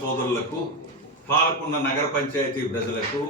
సోదరులకు, పాలకొండ నగర పంచాయతీ ప్రజలకు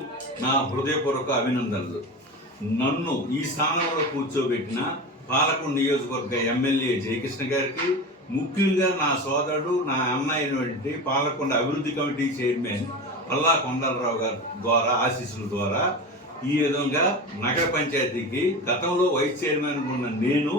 నా హృదయపూర్వక అభినందనలు. నన్ను ఈ స్థానంలో కూర్చోబెట్టిన పాలకొండ నియోజకవర్గ ఎమ్మెల్యే జయకృష్ణ గారికి, ముఖ్యంగా నా సోదరుడు, నా అన్న అయినటువంటి పాలకొండ అభివృద్ధి కమిటీ చైర్మన్ పల్లా కొండలరావు గారి ద్వారా ఆశీస్సుల ద్వారా ఈ విధంగా నగర పంచాయతీకి గతంలో వైస్ చైర్మన్ ఉన్న నేను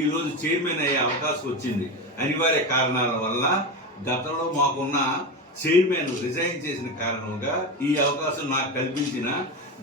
ఈరోజు చైర్మన్ అయ్యే అవకాశం వచ్చింది. అనివార్య కారణాల వల్ల గతంలో మాకున్న చైర్మన్ రిజైన్ చేసిన కారణంగా ఈ అవకాశం నాకు కల్పించిన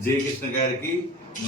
జయకృష్ణ గారికి,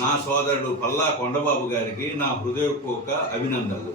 నా సోదరుడు పల్లా కొండబాబు గారికి నా హృదయపూర్వక అభినందనలు.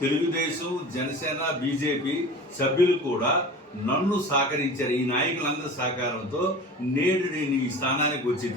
తెలుగుదేశం, జనసేన, బీజేపీ సభ్యులు కూడా నన్ను సహకరించారు. ఈ నాయకులందరి సహకారంతో నేడు నేను ఈ స్థానానికి వచ్చి